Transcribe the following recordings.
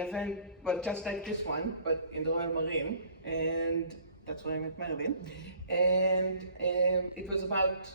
event, well, just like this one, but in the Royal Marine, and that's where I met Marilyn. And it was about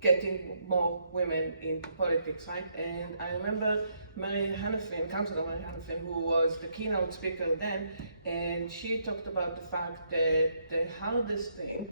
getting more women into politics, right? And I remember Councillor Mary Hannafin, who was the keynote speaker then, and she talked about the fact that the hardest thing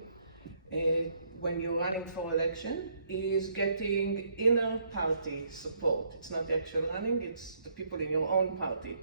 when you're running for election is getting inner party support. It's not the actual running, it's the people in your own party.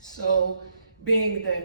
So being the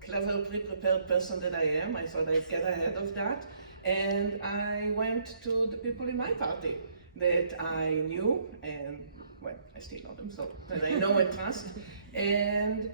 clever, pre-prepared person that I am, I thought I'd get ahead of that. And I went to the people in my party that I knew, and well, I still know them, so that I know and trust. And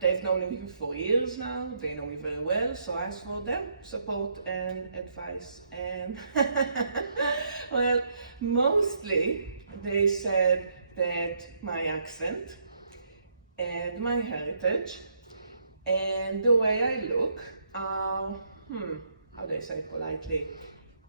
they've known me for years now, they know me very well, so I asked for their support and advice. And well, mostly they said that my accent and my heritage and the way I look are, how do I say it politely,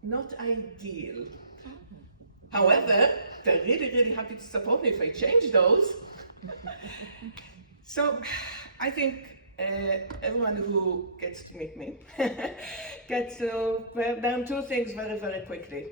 not ideal. However, they're really, really happy to support me if I change those. So I think everyone who gets to meet me gets to learn two things very, very quickly.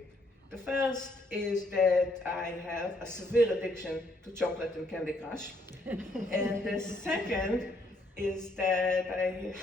The first is that I have a severe addiction to chocolate and Candy Crush. And the second is that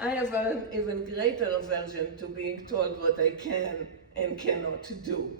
I have an even greater aversion to being told what I can and cannot do.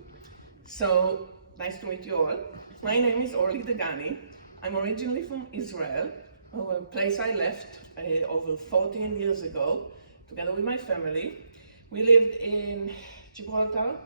So, nice to meet you all. My name is Orly Dagani. I'm originally from Israel, a place I left over 14 years ago, together with my family. We lived in Gibraltar,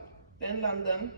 then London,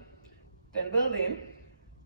then Berlin,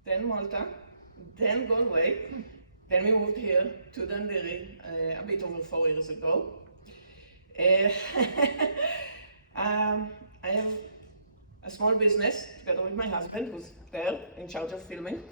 then Malta, then Galway. Then we moved here to Dun Laoghaire a bit over 4 years ago. I have a small business together with my husband, who's there in charge of filming.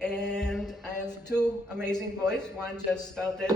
And I have two amazing boys. One just started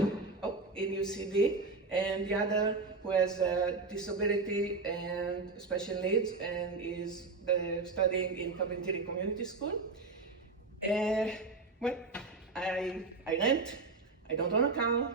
in UCD, and the other who has a disability and special needs and is studying in Kabintili Community School. Well, I rent, I don't own a car,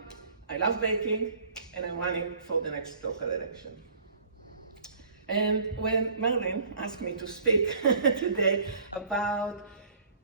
I love baking, and I'm running for the next local election. And when Marilyn asked me to speak today about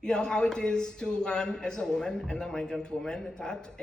how it is to run as a woman and a migrant woman at that,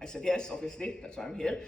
I said yes, obviously, that's why I'm here.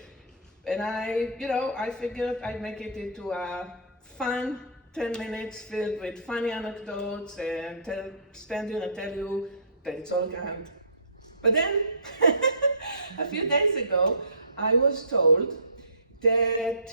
And I figured I'd make it into a fun 10 minutes filled with funny anecdotes and stand here and tell you that it's all grand. But then, a few days ago, I was told that,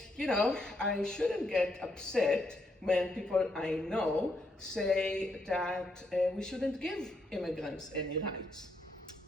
I shouldn't get upset when people I know say that we shouldn't give immigrants any rights.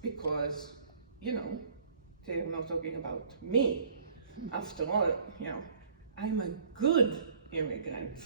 Because, they're not talking about me. After all, I'm a good immigrant.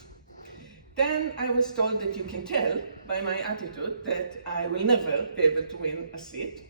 Then I was told that you can tell by my attitude that I will never be able to win a seat.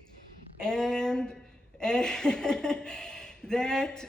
And that,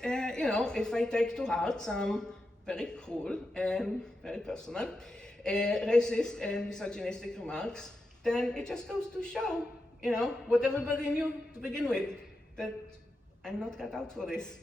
if I take to heart some very cruel and very personal, racist and misogynistic remarks, then it just goes to show, what everybody knew to begin with, that I'm not cut out for this.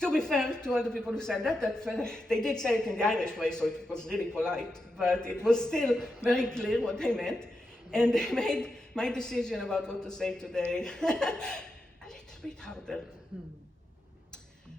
To be fair to all the people who said that they did say it in the Irish way, so it was really polite, but it was still very clear what they meant, and they made my decision about what to say today a little bit harder.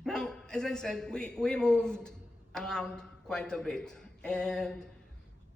Now, as I said, we moved around quite a bit, and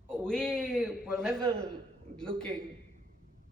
we were never looking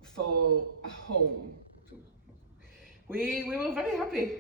for a home. We were very happy,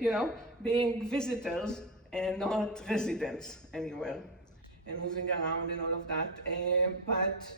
being visitors and not residents anywhere, and moving around and all of that. But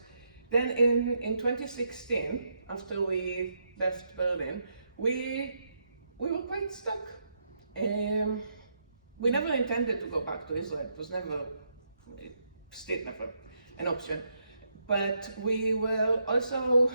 then in 2016, after we left Berlin, we were quite stuck. We never intended to go back to Israel. It was still never an option. But we were also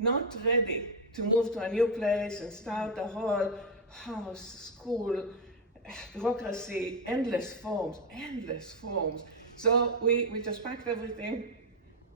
not ready to move to a new place and start a whole house, school, bureaucracy, endless forms. So we just packed everything,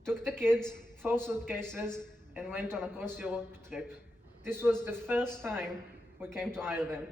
took the kids, 4 suitcases, and went on a cross-Europe trip. This was the first time we came to Ireland.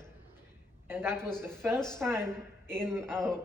And that was the first time in our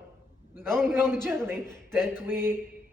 long, long journey that we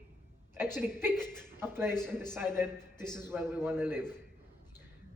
actually picked a place and decided this is where we want to live.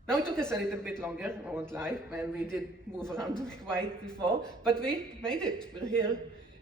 Now it took us a little bit longer, I won't lie, and we did move around quite before, but we made it, we're here.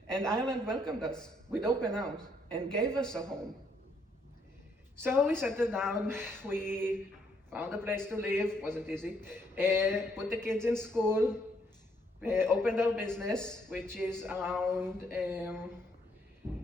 And Ireland welcomed us with open arms and gave us a home. So we settled down, we found a place to live, wasn't easy, put the kids in school, opened our business, which is around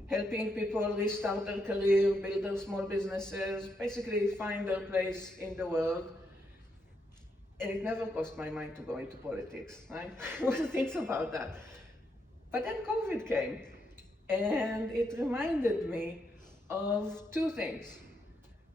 helping people restart their career, build their small businesses, basically find their place in the world. And it never crossed my mind to go into politics, right? What thinks about that? But then COVID came, and it reminded me of two things.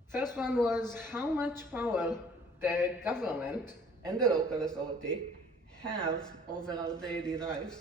First one was how much power the government and the local authority have over our daily lives.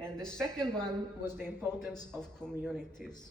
And the second one was the importance of communities.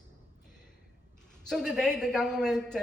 So the day the government,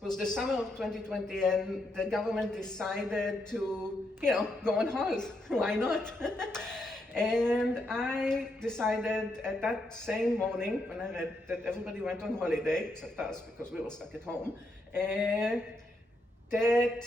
was the summer of 2020, and the government decided to, go on hold. Why not? And I decided at that same morning, when I read that everybody went on holiday, except us, because we were stuck at home, that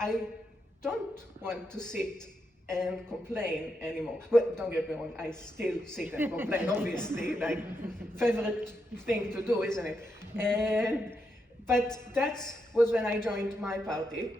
I don't want to sit and complain anymore. Well, don't get me wrong, I still sit and complain, obviously, like favorite thing to do, isn't it? But that was when I joined my party,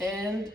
and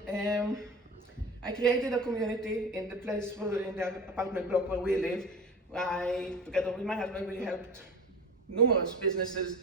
I created a community in the place, in the apartment block where we live. Together with my husband, we helped numerous businesses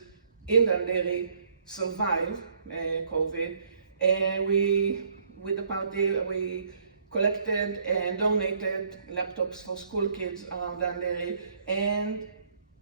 in Dun Laoghaire survive COVID, and with the party, we collected and donated laptops for school kids around Dun Laoghaire. And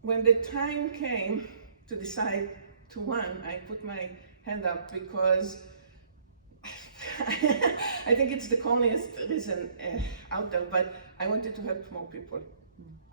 when the time came to decide to run, I put my hand up because I think it's the corniest reason out there, but I wanted to help more people.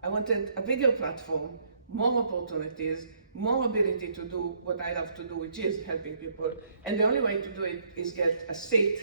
I wanted a bigger platform, more opportunities, more ability to do what I love to do, which is helping people. And the only way to do it is get a seat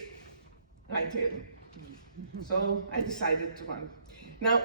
right here. So I decided to run. Now,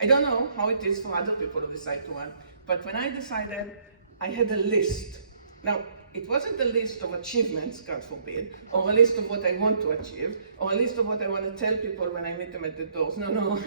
I don't know how it is for other people who decide to run, but when I decided, I had a list. Now, it wasn't a list of achievements, God forbid, or a list of what I want to achieve, or a list of what I want to tell people when I meet them at the doors. No,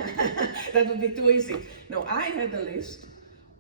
that would be too easy. No, I had a list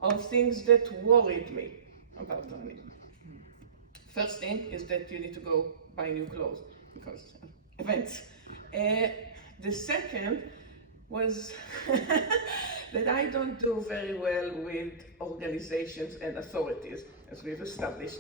of things that worried me about running. First thing is that you need to go buy new clothes, because events. The second was that I don't do very well with organizations and authorities, as we've established,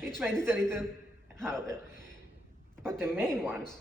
which made it a little harder. But the main ones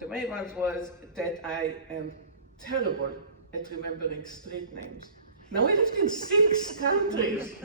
was that I am terrible at remembering street names. Now, we lived in 6 countries.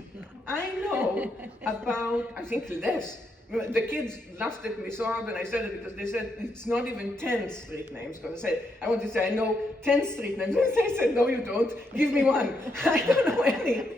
I know about, I think less. The kids laughed at me so hard when I said it, because they said it's not even 10 street names. Because I wanted to say I know 10 street names. And they said, no, you don't. Give me one. I don't know any.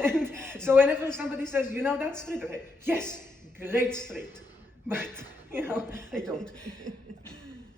And so whenever somebody says, you know that street, I say, yes, great street. But, I don't.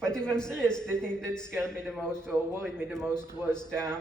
But if I'm serious, the thing that scared me the most or worried me the most was the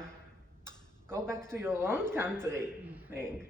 go back to your own country thing.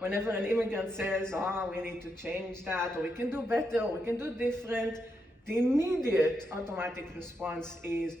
Whenever an immigrant says, we need to change that, or we can do better, or we can do different, the immediate automatic response is,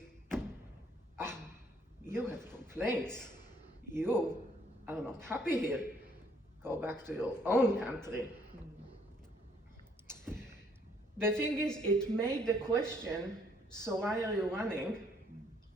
you have complaints. You are not happy here. Go back to your own country. The thing is, it made the question, so why are you running,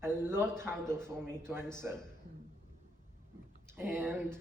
a lot harder for me to answer. And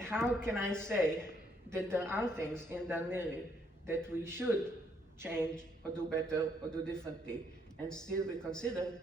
how can I say that there are things in Dun Laoghaire that we should change or do better or do differently and still be considered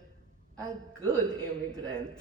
a good immigrant?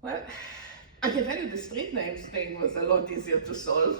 Well, I can tell you the street names thing was a lot easier to solve.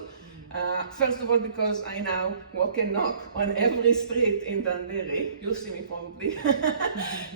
First of all, because I now walk and knock on every street in Dun Laoghaire. You'll see me probably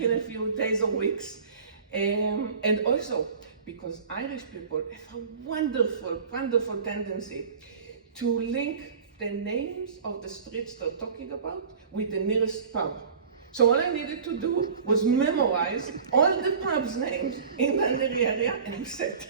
in a few days or weeks. And also, because Irish people have a wonderful, wonderful tendency to link the names of the streets they're talking about with the nearest pub. So all I needed to do was memorize all the pubs' names in the Dun Laoghaire area, and I'm set.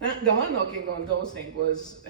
Now, the whole knocking on doors thing was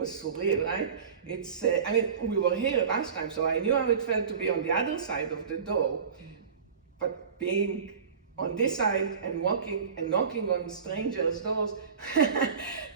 surreal, right? I mean, we were here last time, so I knew how it felt to be on the other side of the door, but being on this side and walking and knocking on strangers' doors,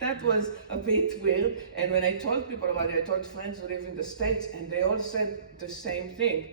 that was a bit weird. And when I told people about it, I told friends who live in the States, and they all said the same thing,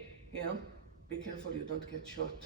be careful you don't get shot.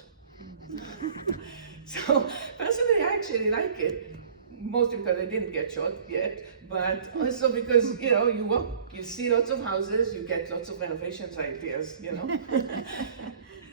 So personally, I actually like it, mostly because I didn't get shot yet, but also because, you walk, you see lots of houses, you get lots of renovations ideas,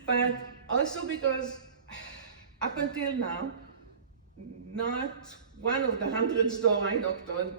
But also because up until now, not one of the hundreds door I knocked on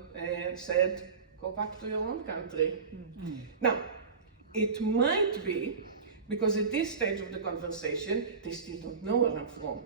said, go back to your own country. Mm-hmm. Now, it might be because at this stage of the conversation, they still don't know where I'm from.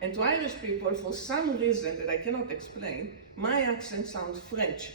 And to Irish people, for some reason that I cannot explain, my accent sounds French.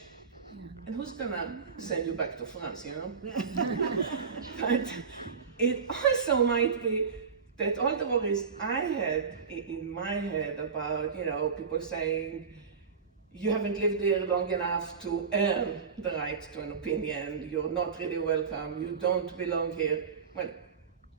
And who's gonna send you back to France, But it also might be that all the worries I had in my head about, people saying, you haven't lived here long enough to earn the right to an opinion, you're not really welcome, you don't belong here. Well,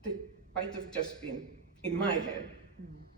they might have just been in my head.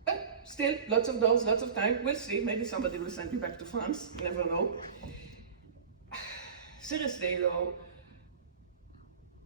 But still, lots of doors, lots of time, we'll see, maybe somebody will send me back to France, never know. Seriously though,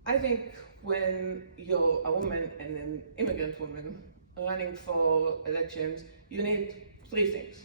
I think when you're a woman and an immigrant woman running for elections, you need three things.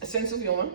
A sense of humor,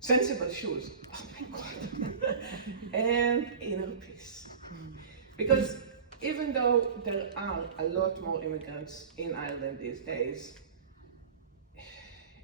sensible shoes, oh my God, and inner peace. Because even though there are a lot more immigrants in Ireland these days,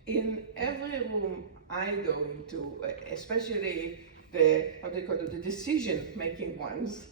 in every room I go into, especially the decision-making ones,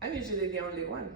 I'm usually the only one.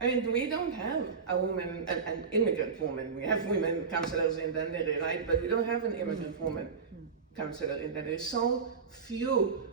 I mean, we don't have a woman, an immigrant woman. We have women councillors in Dun Laoghaire, right? But we don't have an immigrant woman councillor in Dun Laoghaire. So few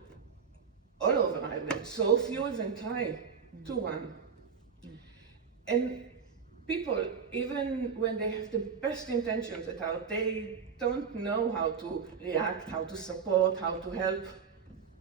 all over Ireland, so few even try to run. And people, even when they have the best intentions at heart, they don't know how to react, how to support, how to help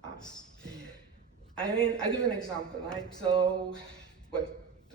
us. I mean, I'll give you an example, right? So, well,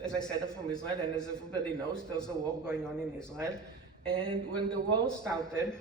as I said, I'm from Israel, and as everybody knows, there's a war going on in Israel. And when the war started,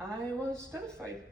I was terrified.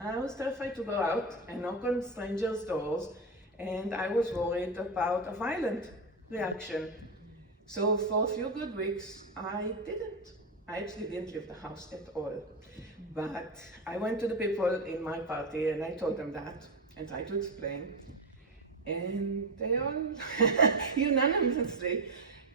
I was terrified to go out and knock on strangers' doors, and I was worried about a violent reaction. So for a few good weeks, I actually didn't leave the house at all. But I went to the people in my party and I told them that and tried to explain. And they all unanimously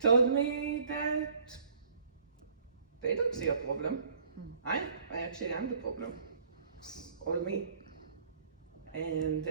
told me that they don't see a problem. I actually am the problem. It's all me. And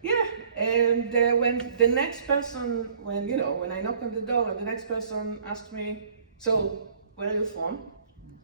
yeah, and when the next person, when I knock on the door and the next person asked me, so where are you from?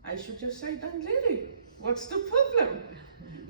I should just say, Dun Laoghaire, what's the problem?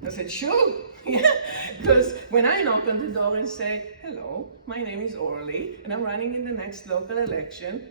I said, sure, yeah, because when I knock on the door and say, hello, my name is Orly, and I'm running in the next local election,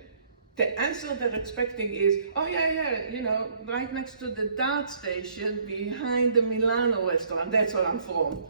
the answer they're expecting is, oh yeah, right next to the dart station behind the Milano restaurant, that's where I'm from.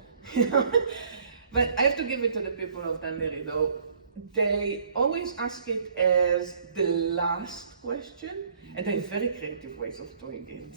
But I have to give it to the people of Dun Laoghaire though. They always ask it as the last question, and they have very creative ways of doing it.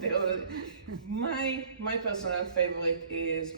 They all, my personal favorite is,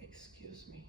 excuse me,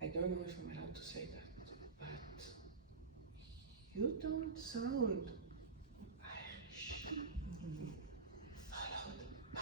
I don't know if I'm allowed to say that, but you don't sound Irish. Followed by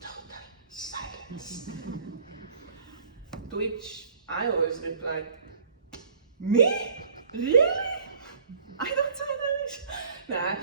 total silence. To which I always reply, me? Really? I don't sound Irish? Nah,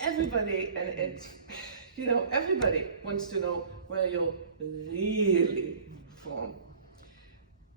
everybody, and it's, everybody wants to know where you're really from.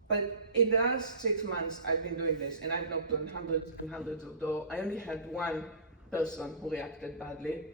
But in the last 6 months, I've been doing this, and I've knocked on hundreds and hundreds of doors. I only had one person who reacted badly,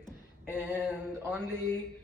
and only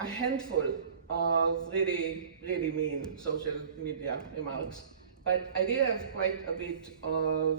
a handful of really, really mean social media remarks. But I did have quite a bit of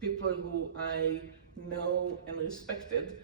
people who I know and respected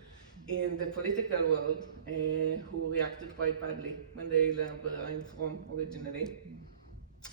in the political world who reacted quite badly when they learned where I'm from originally.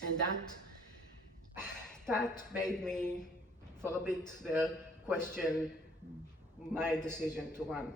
And that made me, for a bit there, question my decision to run.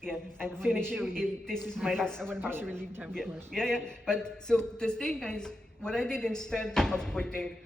Yeah, I'm finishing. This is my last. I want to make sure we leave time for questions. Yeah. But so the thing is, what I did instead of quitting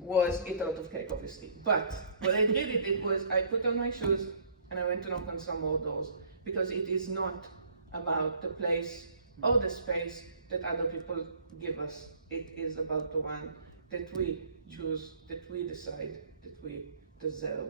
was eat a lot of cake, obviously. But what I really did was I put on my shoes and I went to knock on some more doors, because it is not about the place or the space that other people give us. It is about the one that we choose, that we decide, that we deserve.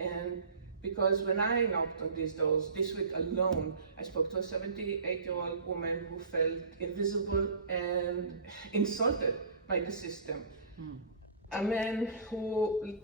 And because when I knocked on these doors this week alone, I spoke to a 78-year-old woman who felt invisible and insulted by the system. A man who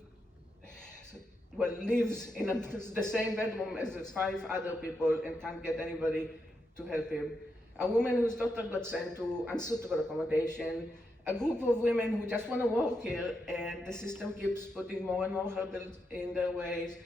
lives in the same bedroom as 5 other people and can't get anybody to help him. A woman whose daughter got sent to unsuitable accommodation. A group of women who just want to work here, and the system keeps putting more and more hurdles in their ways.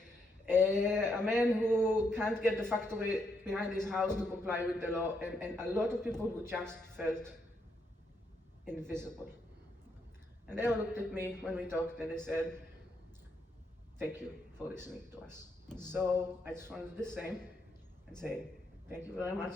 A man who can't get the factory behind his house to comply with the law, and a lot of people who just felt invisible. And they all looked at me when we talked and they said, thank you for listening to us. So I just want to do the same and say thank you very much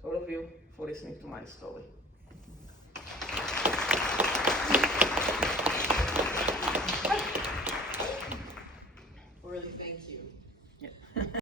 to all of you for listening to my story.